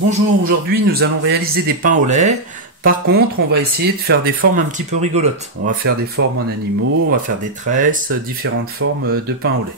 Bonjour, aujourd'hui nous allons réaliser des pains au lait. Par contre, on va essayer de faire des formes un petit peu rigolotes. On va faire des formes en animaux, on va faire des tresses, différentes formes de pain au lait.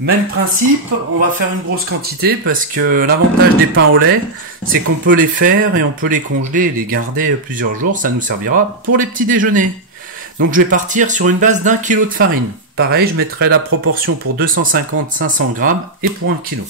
Même principe, on va faire une grosse quantité parce que l'avantage des pains au lait, c'est qu'on peut les faire et on peut les congeler et les garder plusieurs jours. Ça nous servira pour les petits déjeuners. Donc je vais partir sur une base d'1 kg de farine. Pareil, je mettrai la proportion pour 250-500 grammes et pour 1 kg.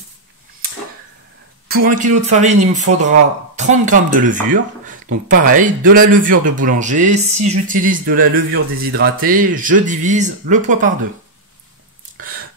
Pour 1 kg de farine, il me faudra 30 g de levure. Donc pareil, de la levure de boulanger. Si j'utilise de la levure déshydratée, je divise le poids par 2.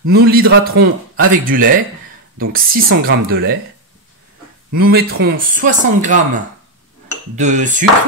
Nous l'hydraterons avec du lait, donc 600 g de lait. Nous mettrons 60 g de sucre,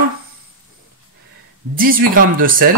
18 g de sel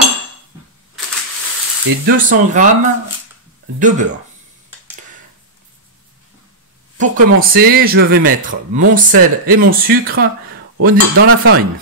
et 200 g de beurre. Pour commencer, je vais mettre mon sel et mon sucre dans la farine.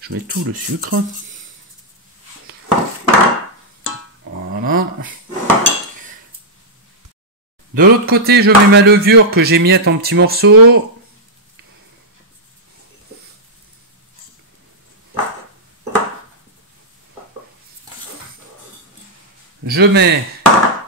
Je mets tout le sucre. Voilà. De l'autre côté, je mets ma levure que j'émiette en petits morceaux. Je mets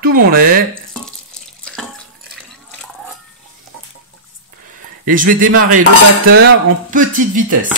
tout mon lait. Et je vais démarrer le batteur en petite vitesse.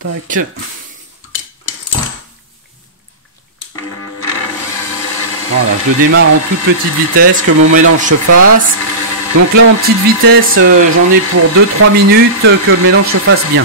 Tac. Voilà, je le démarre en toute petite vitesse, que mon mélange se fasse. Donc là, en petite vitesse, j'en ai pour 2-3 minutes que le mélange se fasse bien.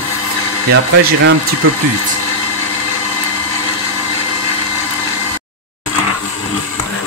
Et après, j'irai un petit peu plus vite.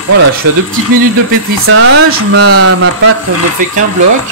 Voilà, je suis à 2 petites minutes de pétrissage. Ma pâte ne fait qu'un bloc.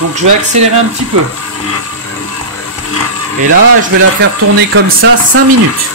Donc je vais accélérer un petit peu. Et là, je vais la faire tourner comme ça 5 minutes.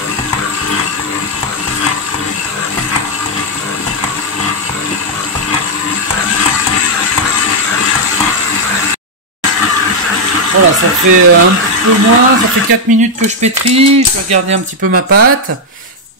Voilà, ça fait un peu moins, ça fait 4 minutes que je pétris. Je vais regarder un petit peu ma pâte.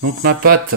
Donc ma pâte,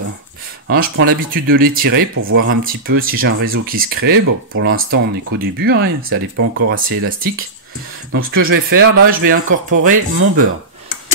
hein, je prends l'habitude de l'étirer pour voir un petit peu si j'ai un réseau qui se crée. Bon, pour l'instant, on n'est qu'au début, hein, ça n'est pas encore assez élastique. Donc ce que je vais faire, là, je vais incorporer mon beurre.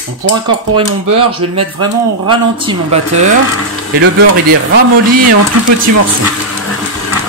Donc pour incorporer mon beurre, je vais le mettre vraiment au ralenti, mon batteur. Et le beurre, il est ramolli et en tout petits morceaux,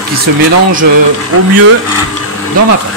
qui se mélangent au mieux dans ma pâte.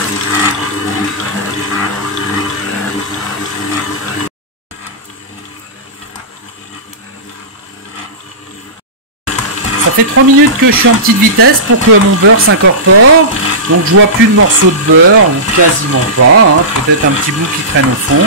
Ça fait 3 minutes que je suis en petite vitesse pour que mon beurre s'incorpore. Donc je vois plus de morceaux de beurre, ou quasiment pas, hein, peut-être un petit bout qui traîne au fond.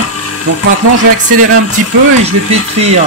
Donc maintenant je vais accélérer un petit peu et je vais pétrir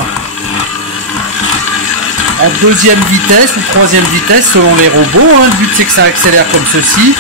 en 2e vitesse ou 3e vitesse selon les robots. Hein. Le but c'est que ça accélère comme ceci.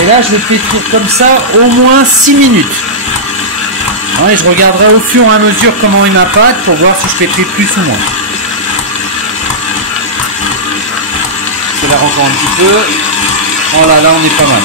Et là je vais pétrir comme ça au moins 6 minutes. Hein, et je regarderai au fur et à mesure comment est ma pâte pour voir si je pétris plus ou moins. Encore un petit peu. Oh là, là on est pas mal.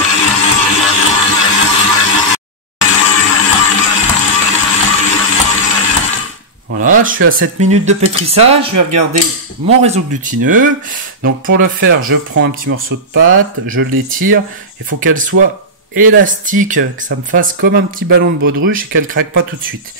Voilà, je suis à 7 minutes de pétrissage. Je vais regarder mon réseau glutineux. Donc pour le faire, je prends un petit morceau de pâte, je l'étire. Il faut qu'elle soit élastique, que ça me fasse comme un petit ballon de baudruche et qu'elle craque pas tout de suite.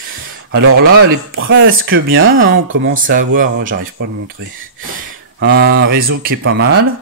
Alors là, elle est presque bien. Hein. On commence à avoir, j'arrive pas à le montrer, un réseau qui est pas mal.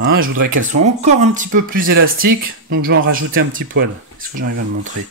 Hein, je voudrais qu'elle soit encore un petit peu plus élastique, donc je vais en rajouter un petit poil. Est-ce que j'arrive à le montrer?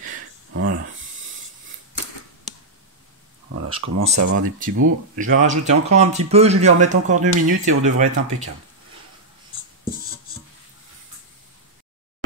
Voilà. Voilà, je commence à avoir des petits bouts. Je vais rajouter encore un petit peu, je vais lui remettre encore 2 minutes et on devrait être impeccable.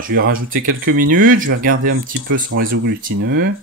Je vais rajouter quelques minutes, je vais regarder un petit peu son réseau glutineux.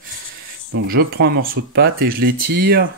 Donc je prends un morceau de pâte et je l'étire.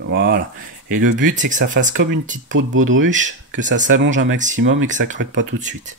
Voilà. Et le but, c'est que ça fasse comme une petite peau de baudruche, que ça s'allonge un maximum et que ça craque pas tout de suite.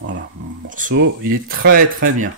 Voilà, mon morceau, il est très très bien.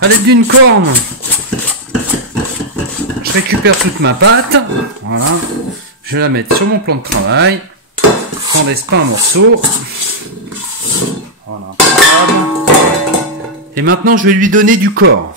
À l'aide d'une corne, je récupère toute ma pâte. Voilà. Je vais la mettre sur mon plan de travail. J'en laisse pas un morceau. Voilà. Et maintenant, je vais lui donner du corps.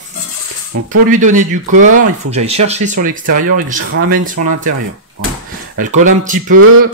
Donc pour lui donner du corps, il faut que j'aille chercher sur l'extérieur et que je ramène sur l'intérieur. Voilà. Elle colle un petit peu.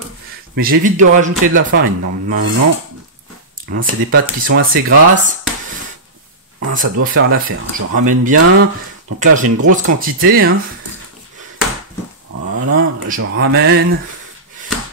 Mais j'évite de rajouter de la farine. Normalement, hein, c'est des pâtes qui sont assez grasses. Hein, ça doit faire l'affaire. Je ramène bien. Donc là, j'ai une grosse quantité. Hein. Voilà, je ramène.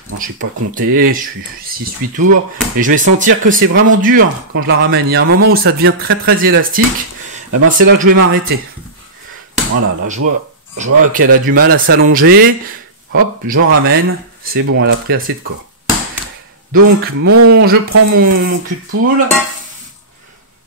Bon, je n'ai pas compté, je suis 6-8 tours. Et je vais sentir que c'est vraiment dur quand je la ramène. Il y a un moment où ça devient très très élastique. Et ben, c'est là que je vais m'arrêter. Voilà, là je vois qu'elle a du mal à s'allonger. Hop, je ramène. C'est bon, elle a pris assez de corps. Donc, je prends mon cul de poule.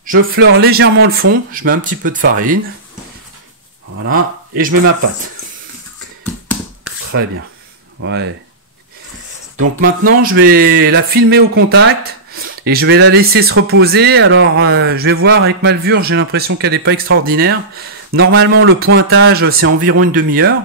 Je fleure légèrement le fond. Je mets un petit peu de farine. Voilà. Et je mets ma pâte. Très bien. Ouais. Donc maintenant, je vais la filmer au contact. Et je vais la laisser se reposer. Alors, je vais voir avec ma levure. J'ai l'impression qu'elle n'est pas extraordinaire. Normalement, le pointage, c'est environ une demi-heure.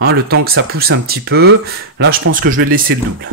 Hein, le temps que ça pousse un petit peu. Là, je pense que je vais laisser le double.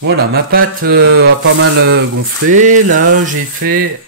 Voilà, ma pâte a pas mal gonflé. Là, j'ai fait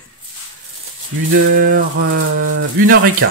1h15.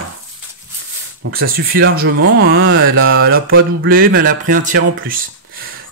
Donc ça suffit largement. Hein. Elle a pas doublé, mais elle a pris un tiers en plus.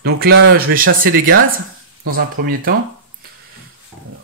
Donc là, je vais chasser les gaz dans un premier temps. Voilà,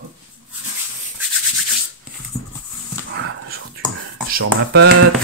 je sors ma pâte.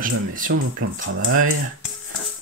Je la mets sur mon plan de travail.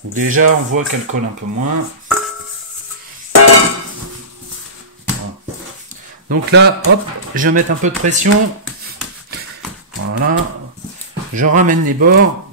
Donc déjà, on voit qu'elle colle un peu moins. Voilà. Donc là, hop, je vais mettre un peu de pression. Voilà. Je ramène les bords.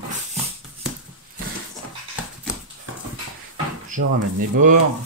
Je ramène les bords.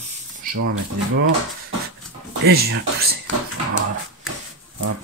Et je viens pousser. Voilà.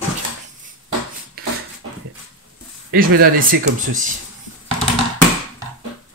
Et je vais la laisser comme ceci.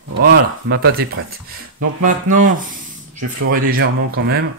Voilà, ma pâte est prête. Donc maintenant, je vais fleurer légèrement quand même.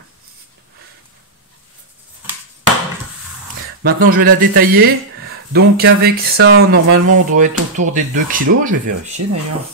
Maintenant, je vais la détailler. Donc avec ça, normalement, on doit être autour des 2 kg. Je vais vérifier d'ailleurs.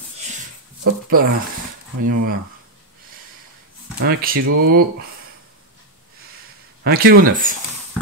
Hop, voyons voir. 1 kg. 1 kg 9.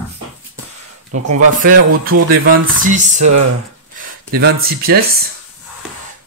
Donc on va faire autour des 26 pièces.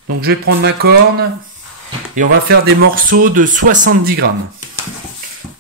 Donc je vais prendre ma corne et on va faire des morceaux de 70 grammes.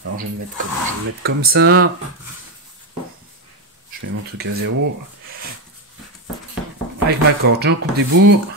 Alors je vais me mettre comme ça. Je mets mon truc à 0. Avec ma corde, j'en coupe des bouts.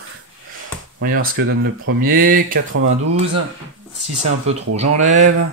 On va voir ce que donne le premier. 92. Si c'est un peu trop, j'enlève.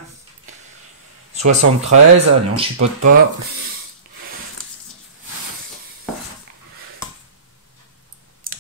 73. Allez, on chipote pas.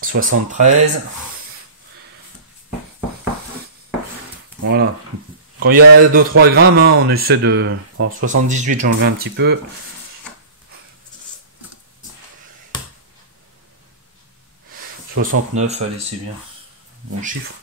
73. Voilà. Quand il y a 2-3 grammes, hein, on essaie de... Alors, 78, j'enlève un petit peu. 69, allez, c'est bien. Bon chiffre.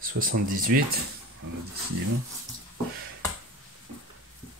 78. Décidément.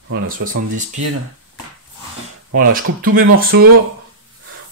Voilà, 70 piles. Voilà, je coupe tous mes morceaux.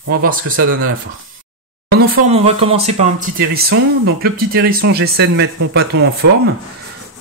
On va voir ce que ça donne à la fin. Dans nos formes, on va commencer par un petit hérisson. Donc le petit hérisson, j'essaie de mettre mon pâton en forme.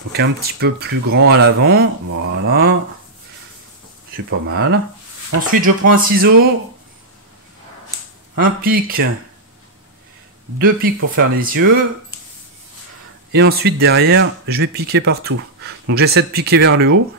Donc un petit peu plus grand à l'avant. Voilà. C'est pas mal. Ensuite, je prends un ciseau. Un pic. 2 pics pour faire les yeux. Et ensuite, derrière, je vais piquer partout. Donc j'essaie de piquer vers le haut.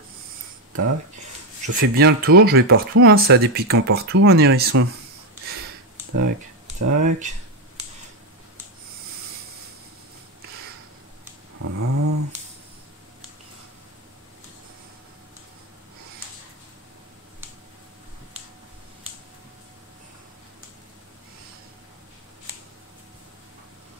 Tac. Je fais bien le tour, je vais partout, hein. Ça a des piquants partout, un hérisson. Tac, tac. Voilà.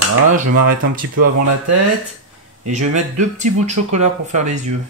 Voilà, je m'arrête un petit peu avant la tête. Et je vais mettre 2 petits bouts de chocolat pour faire les yeux.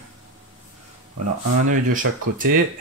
Voilà, un œil de chaque côté.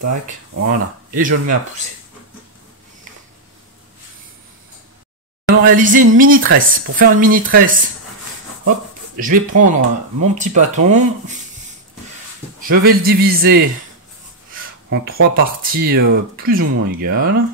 Tac, voilà. Et je le mets à pousser. Nous allons réaliser une mini tresse. Pour faire une mini tresse, hop, je vais prendre mon petit bâton. Je vais le diviser en 3 parties plus ou moins égales.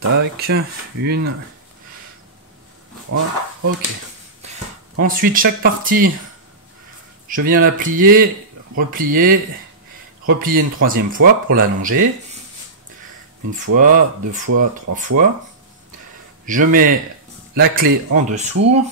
Tac, 1, 3, ok. Ensuite, chaque partie, je viens la plier, replier, replier une 3e fois pour l'allonger. 1 fois, 2 fois, 3 fois. Je mets la clé en dessous.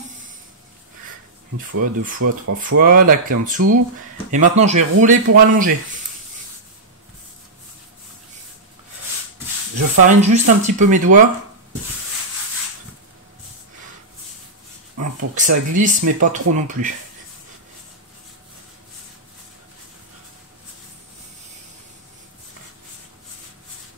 Une fois, deux fois, trois fois, la clé en dessous. Et maintenant, je vais rouler pour allonger. Je farine juste un petit peu mes doigts. Pour que ça glisse, mais pas trop non plus.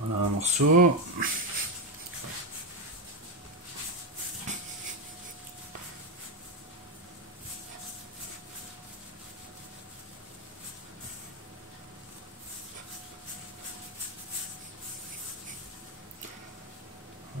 Voilà un morceau.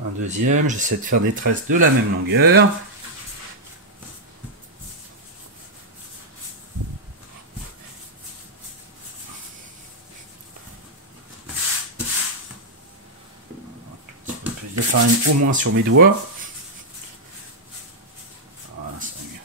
Un deuxième, j'essaie de faire des tresses de la même longueur. De farine au moins sur mes doigts. Voilà, c'est mieux.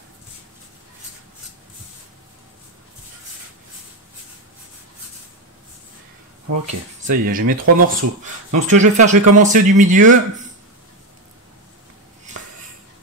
Ok, ça y est, j'ai mes 3 morceaux. Donc ce que je vais faire, je vais commencer du milieu.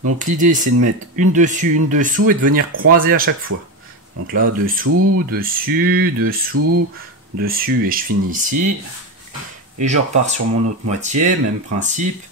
Donc l'idée c'est de mettre une dessus, une dessous et de venir croiser à chaque fois. Donc là, dessous, dessus, dessous, dessus et je finis ici. Et je repars sur mon autre moitié, même principe.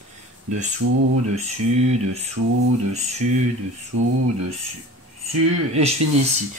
Dessous, dessus, dessous, dessus, dessous, dessus, et je finis ici.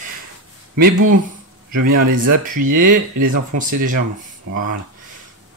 Mes bouts, je viens les appuyer et les enfoncer légèrement. Voilà.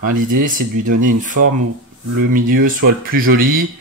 Hein, l'idée, c'est de lui donner une forme où le milieu soit le plus joli,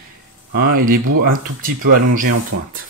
hein, et les bouts un tout petit peu allongés en pointe.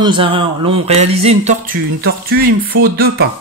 Nous allons réaliser une tortue. Une tortue, il me faut 2 pains.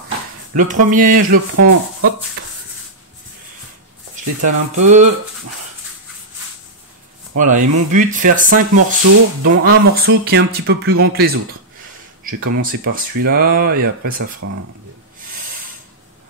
Le premier, je le prends, hop, je l'étale un peu. Voilà, et mon but, faire 5 morceaux, dont un morceau qui est un petit peu plus grand que les autres. Je vais commencer par celui-là, et après ça fera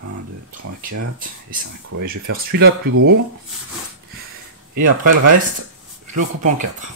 1, 2, 3, 4 et 5. Ouais, je vais faire celui-là plus gros. Et après le reste, je le coupe en 4.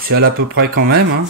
C'est à peu près quand même. Hein.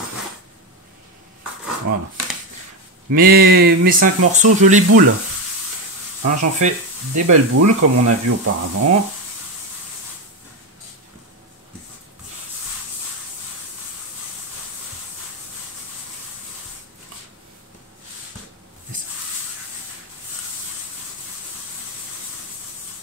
Voilà. Mes 5 morceaux, je les boule. Hein, j'en fais des belles boules, comme on a vu auparavant.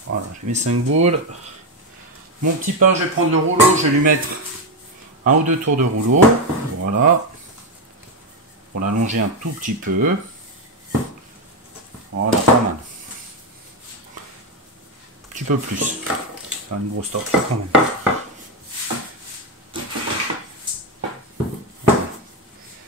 Voilà, j'ai mes 5 boules. Mon petit pain, je vais prendre le rouleau, je vais lui mettre 1 ou 2 tours de rouleau. Voilà. Pour l'allonger un tout petit peu. Voilà, pas mal. Un petit peu plus. Faire une grosse tortue quand même.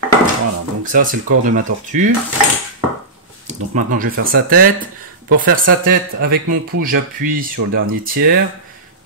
Voilà, donc ça c'est le corps de ma tortue. Donc maintenant je vais faire sa tête. Pour faire sa tête, avec mon pouce, j'appuie sur le dernier tiers.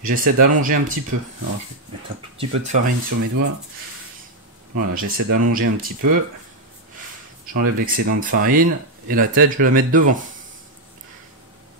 J'essaie d'allonger un petit peu. Alors, je vais mettre un tout petit peu de farine sur mes doigts. Voilà, j'essaie d'allonger un petit peu. J'enlève l'excédent de farine. Et la tête, je vais la mettre devant.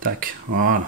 Tac, voilà.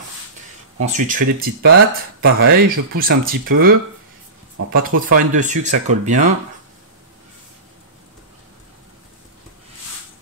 Ensuite, je fais des petites pattes. Pareil, je pousse un petit peu. Alors, pas trop de farine dessus, que ça colle bien.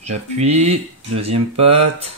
J'appuie. Deuxième patte.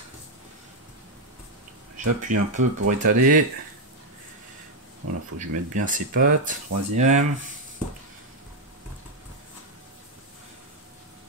J'appuie un peu pour étaler. Voilà, faut que je mette bien ses pattes. Troisième.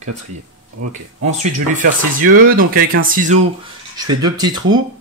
Quatrième. Ok. Ensuite, je vais lui faire ses yeux. Donc, avec un ciseau, je fais 2 petits trous.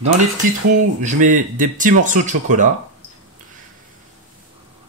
Dans les petits trous, je mets des petits morceaux de chocolat.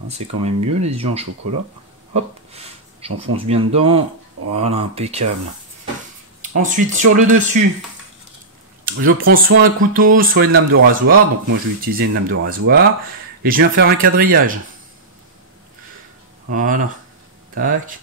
C'est quand même mieux, les yeux en chocolat. Hop. J'enfonce bien dedans. Voilà, impeccable. Ensuite, sur le dessus, je prends soit un couteau, soit une lame de rasoir. Donc moi, je vais utiliser une lame de rasoir. Et je viens faire un quadrillage. Voilà. Tac,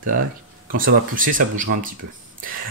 tac. Quand ça va pousser, ça bougera un petit peu.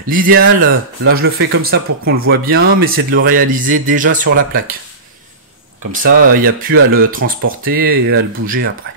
L'idéal, là je le fais comme ça pour qu'on le voit bien, mais c'est de le réaliser déjà sur la plaque. Comme ça, il n'y a plus à le transporter et à le bouger après.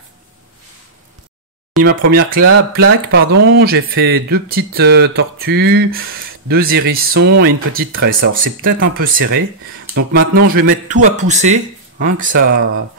Ma première plaque, pardon, j'ai fait deux petites tortues, deux hérissons et une petite tresse. Alors c'est peut-être un peu serré. Donc maintenant je vais mettre tout à pousser, hein, que ça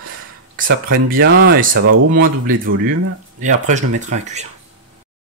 prenne bien et ça va au moins doubler de volume. Et après je le mettrai à cuire.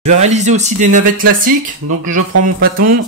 Je vais réaliser aussi des navettes classiques. Donc je prends mon pâton,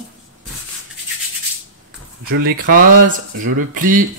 je l'écrase, je le plie,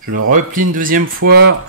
je le replie une deuxième fois,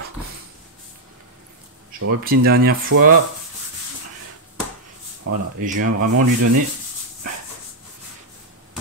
je replie une dernière fois. Voilà, et je viens vraiment lui donner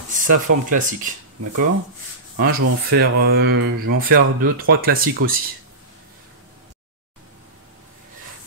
sa forme classique, d'accord, hein, je vais en faire 2-3 classiques aussi.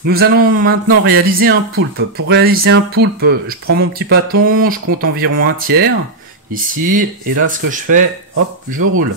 Nous allons maintenant réaliser un poulpe. Pour réaliser un poulpe, je prends mon petit bâton, je compte environ un tiers ici, et là ce que je fais, hop, je roule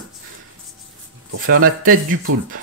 pour faire la tête du poulpe.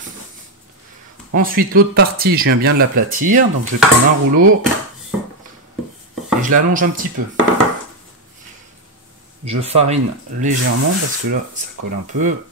Ensuite l'autre partie, je viens bien de l'aplatir, donc je vais prendre un rouleau et je l'allonge un petit peu. Je farine légèrement parce que là ça colle un peu.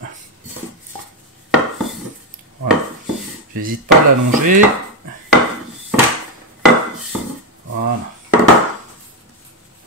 Voilà. J'hésite pas à l'allonger. Voilà.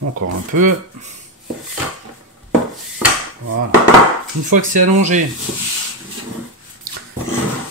Encore un peu. Voilà. Une fois que c'est allongé,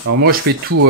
alors moi je fais tout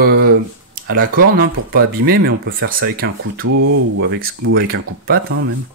à la corne, hein, pour pas abîmer, mais on peut faire ça avec un couteau ou avec un coupe-patte, hein, même.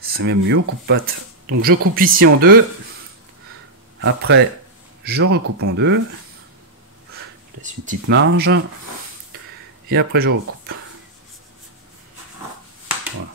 C'est même mieux au coupe-patte. Donc je coupe ici en deux. Après je recoupe en deux. Je laisse une petite marge. Et après je recoupe. Voilà.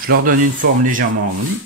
Je leur donne une forme légèrement arrondie.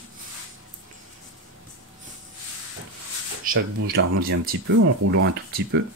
Chaque bout je l'arrondis un petit peu en roulant un tout petit peu.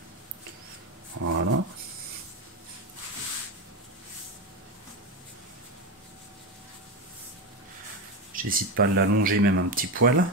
Voilà. J'hésite pas à l'allonger même un petit poil.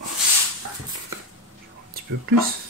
Un petit peu plus.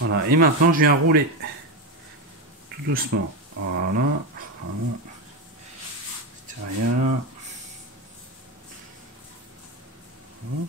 Voilà, et maintenant je viens rouler tout doucement. Voilà, voilà. Extérieur. Voilà.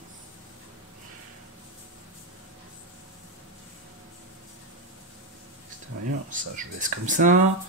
Extérieur, ça je laisse comme ça.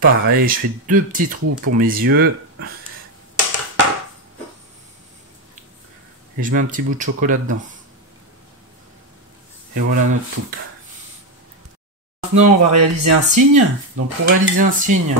Pareil, je fais deux petits trous pour mes yeux. Et je mets un petit bout de chocolat dedans. Et voilà notre poulpe. Maintenant, on va réaliser un signe. Donc pour réaliser un signe,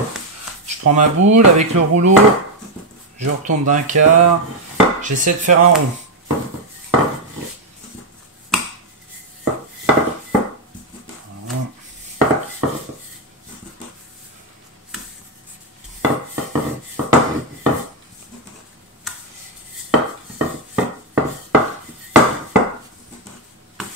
je prends ma boule avec le rouleau, je retourne d'un quart, j'essaie de faire un rond.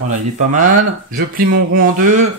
Voilà, il est pas mal. Je plie mon rond en deux.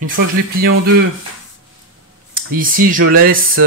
Une fois que je l'ai plié en deux, ici je laisse,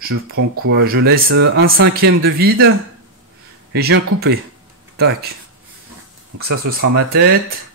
je prends quoi? Je laisse 1/5 de vide et j'ai un coupé. Tac. Donc ça, ce sera ma tête.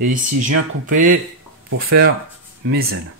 Et ici, j'ai un coupé pour faire mes ailes.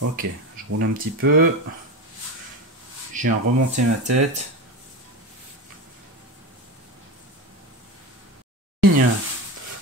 Ok, je roule un petit peu. J'ai remonté ma tête.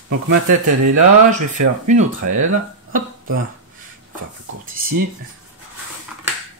Donc ma tête elle est là, je vais faire une autre aile, hop, enfin plus courte ici,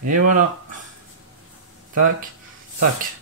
et voilà, tac, tac,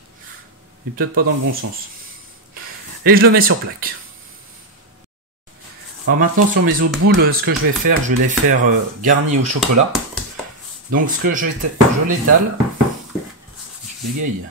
et peut-être pas dans le bon sens, et je le mets sur plaque. Alors maintenant sur mes autres boules, ce que je vais faire, je vais les faire garnies au chocolat. Donc ce que je l'étale, je bégaye.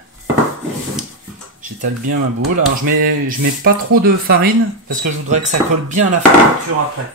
J'étale bien ma boule. Alors je mets pas trop de farine parce que je voudrais que ça colle bien à la fermeture après.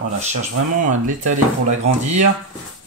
Voilà, je cherche vraiment à l'étaler pour l'agrandir.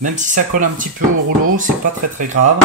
Même si ça colle un petit peu au rouleau, c'est pas très grave.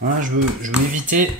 Hein, je veux éviter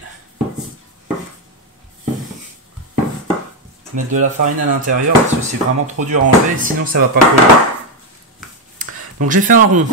de mettre de la farine à l'intérieur parce que c'est vraiment trop dur à enlever, sinon ça va pas coller. Donc j'ai fait un rond.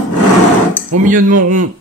Au milieu de mon rond,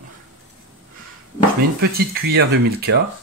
je mets une petite cuillère de Milka.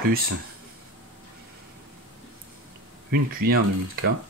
Plus une cuillère de Milka.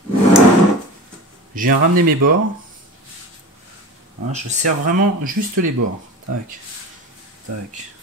J'ai ramené mes bords. Hein, je serre vraiment juste les bords. Tac, tac,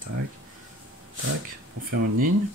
tac, tac, pour faire une ligne.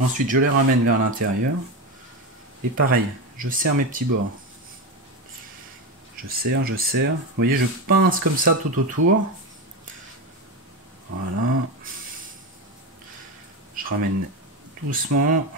Ensuite, je les ramène vers l'intérieur. Et pareil, je serre mes petits bords. Je serre, je serre. Vous voyez, je pince comme ça tout autour. Voilà. Je ramène doucement.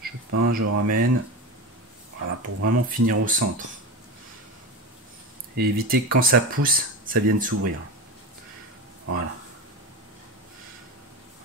Je pince, je ramène. Voilà, pour vraiment finir au centre. Et éviter que quand ça pousse, ça vienne s'ouvrir. Voilà.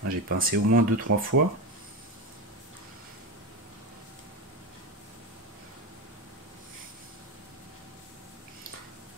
J'ai pincé au moins 2-3 fois.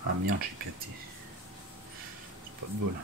Ah merde, j'ai pété. C'est pas de bol.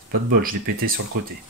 C'est pas de bol, je l'ai pété sur le côté.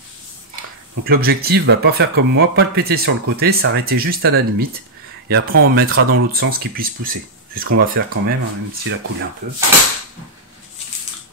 Donc l'objectif, va pas faire comme moi, pas le péter sur le côté, s'arrêter juste à la limite. Et après on mettra dans l'autre sens qu'il puisse pousser. C'est ce qu'on va faire quand même, hein, même s'il a coulé un peu.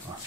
Voilà.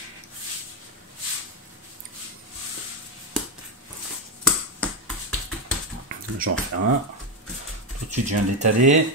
J'en fais un. Tout de suite je viens de l'étaler.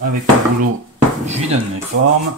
Avec le boulot, je lui donne mes formes.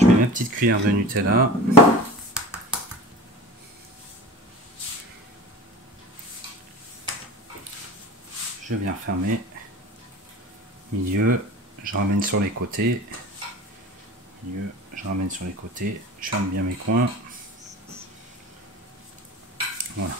Je mets ma petite cuillère de Nutella. Je viens fermer. Milieu, je ramène sur les côtés. Milieu, je ramène sur les côtés. Je ferme bien mes coins. Voilà.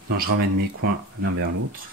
Maintenant, je ramène mes coins l'un vers l'autre.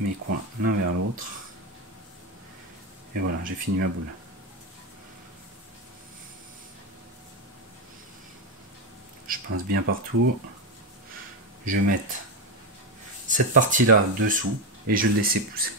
Mes coins l'un vers l'autre. Et voilà, j'ai fini ma boule. Je pince bien partout. Je vais mettre cette partie-là dessous et je vais le laisser pousser.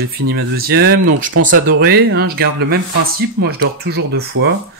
J'ai fini ma deuxième, donc je pense à dorer, hein, je garde le même principe, moi je dore toujours 2 fois.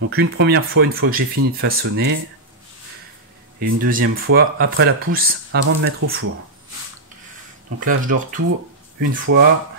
Donc une première fois, une fois que j'ai fini de façonner, et une deuxième fois après la pousse, avant de mettre au four. Donc là je dore tout une fois,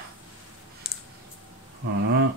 voilà,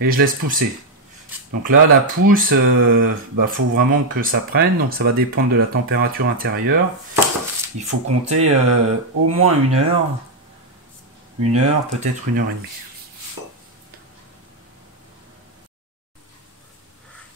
et je laisse pousser. Donc là la pousse, faut vraiment que ça prenne, donc ça va dépendre de la température intérieure. Il faut compter au moins 1 heure. 1 heure, peut-être 1 heure et demie.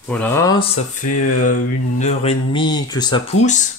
Voilà, ça fait 1 heure et demie que ça pousse.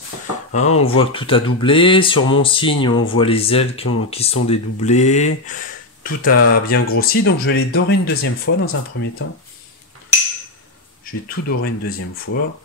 Hein, on voit que tout a doublé. Sur mon signe, on voit les ailes qui sont dédoublées. Tout a bien grossi, donc je vais les dorer une deuxième fois dans un premier temps. Je vais tout dorer une deuxième fois.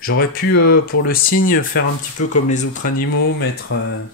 J'aurais pu, pour le signe, faire un petit peu comme les autres animaux, mettre un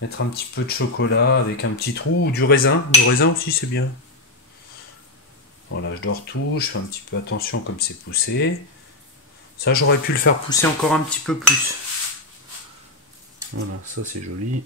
petit peu de chocolat avec un petit trou, ou du raisin. Le raisin aussi, c'est bien. Voilà, je dors tout, je fais un petit peu attention comme c'est poussé. Ça, j'aurais pu le faire pousser encore un petit peu plus. Voilà, ça c'est joli.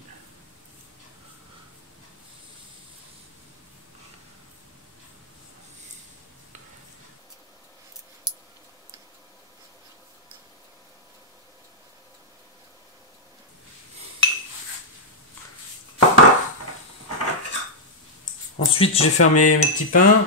Ensuite, j'ai fait mes petits pains.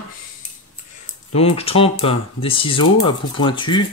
Donc, je trempe des ciseaux à bout pointu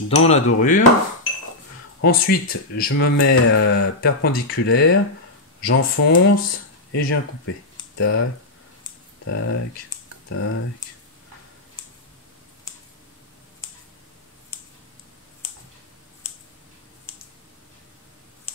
dans la dorure. Ensuite, je me mets perpendiculaire, j'enfonce et je viens couper. Tac, tac, tac.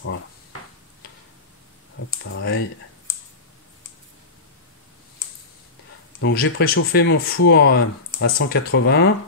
Voilà. Hop, pareil. Donc j'ai préchauffé mon four à 180.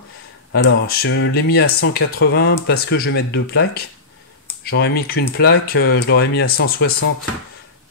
Alors je l'ai mis à 180 parce que je vais mettre deux plaques. J'aurais mis qu'une plaque, je l'aurais mis à 160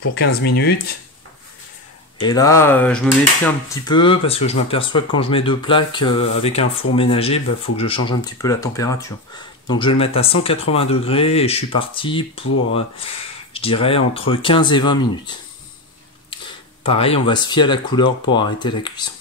pour 15 minutes. Et là, je me méfie un petit peu parce que je m'aperçois que quand je mets deux plaques avec un four ménager, faut que je change un petit peu la température. Donc je vais le mettre à 180 degrés et je suis parti pour, je dirais, entre 15 et 20 minutes. Pareil, on va se fier à la couleur pour arrêter la cuisson.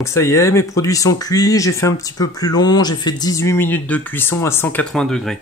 Donc ça y est, mes produits sont cuits, j'ai fait un petit peu plus long, j'ai fait 18 minutes de cuisson à 180 degrés.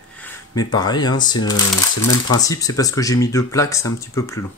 Mais pareil, hein, c'est le même principe, c'est parce que j'ai mis deux plaques, c'est un petit peu plus long.